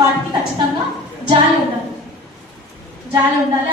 వాటికి ఖచ్చితంగా జాలి ఉండాలి.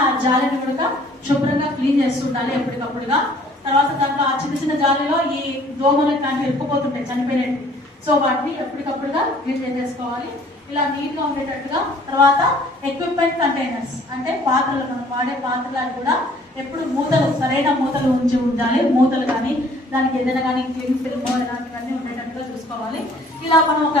ఆ జాలిని కూడా శుభ్రంగా క్లీన్ చేస్తూ ఉండాలి ఎప్పటికప్పుడుగా. తర్వాత దాంట్లో ఆ చిన్న చిన్న జాలిలో ఈ దోమలు ఇట్లాంటివి ఎక్కుపోతుంటాయి చనిపోయినవి. సో వాటిని ఎప్పటికప్పుడుగా క్లీన్ చేసేసుకోవాలి. ఇలా నీట్ గా ఉండేటట్టుగా. తర్వాత ఎక్విప్మెంట్ కంటైనర్స్ అంటే పాత్రలు, మనం వాడే పాత్రలు కూడా ఎప్పుడు మూతలు, సరైన మూతలు ఉంచి ఉండాలి. మూతలు కానీ దానికి ఏదైనా కానీ క్లీన్ ఫిల్మ్ ఇలాంటివన్నీ ఉండేటట్టుగా చూసుకోవాలి. ఇలా మనం ఒక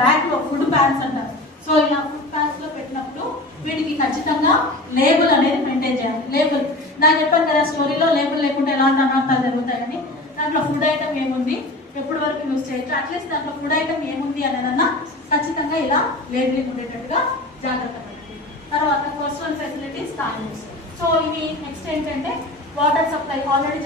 ర్యాక్ లో ఫుడ్ ప్యాన్స్ అంటారు. సో ఇలా ఫుడ్ ప్యాన్స్ లో పెట్టినప్పుడు వీటికి ఖచ్చితంగా లేబుల్ అనేది మెయింటైన్ చేయాలి. లేబుల్ నాకు చెప్పాను కదా స్టోరీలో, లేబుల్ లేకుండా ఎలాంటి అనర్థాలు జరుగుతాయని. దాంట్లో ఫుడ్ ఐటమ్ ఏముంది, ఎప్పటి వరకు యూజ్ చేయొచ్చు, అట్లీస్ట్ దాంట్లో ఫుడ్ ఐటమ్ ఏముంది అనేదన్నా ఖచ్చితంగా ఇలా లేబులింగ్ ఉండేటట్టుగా జాగ్రత్త పడాలి. తర్వాత పర్సనల్ ఫెసిలిటీస్ టాయిలెట్స్. సో ఇవి నెక్స్ట్ ఏంటంటే వాటర్ సప్లై. ఆల్రెడీ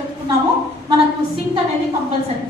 చెప్పుకున్నాము, మనకు సింక్ అనేది కంపల్సరీ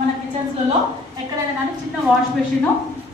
మన కిచెన్స్లలో ఎక్కడైనా కానీ. చిన్న వాష్ మెషిన్,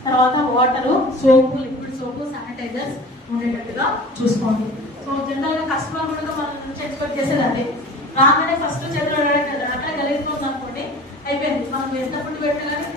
తర్వాత వాటరు, సోపు, లిక్విడ్ సోపు, శానిటైజర్స్ ఉండేటట్టుగా చూసుకోండి. సో జనరల్ గా కస్టమర్ కూడా మన నుంచి ఎక్స్పెక్ట్ చేసేది అదే. రాగానే ఫస్ట్ చేతులు అక్కడ గెలిగిపోతుంది అనుకోండి, అయిపోయింది. మనం ఎంత ఫుడ్ పెట్టినా కానీ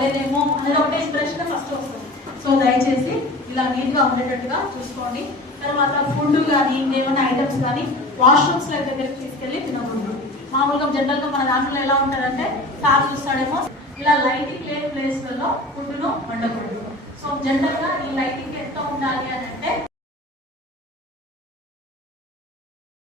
లేదేమో అనేది ఒకటే ఇంప్రెషన్ ఫస్ట్ వస్తుంది. సో దయచేసి ఇలా నీట్ గా ఉండేటట్టుగా చూసుకోండి. తర్వాత ఫుడ్ కానీ ఇంకేమైనా ఐటమ్స్ కానీ వాష్రూమ్స్ దగ్గరికి తీసుకెళ్లి తినకూడదు. మామూలుగా జనరల్ గా మన దాంట్లో ఎలా ఉంటారంటే సార్ చూస్తాడేమో ఇలా లైటింగ్ లేని ప్లేస్లలో ఫుడ్ ను వండకూడదు. సో జనరల్ గా ఈ లైటింగ్ ఎంత ఉండాలి అని అంటే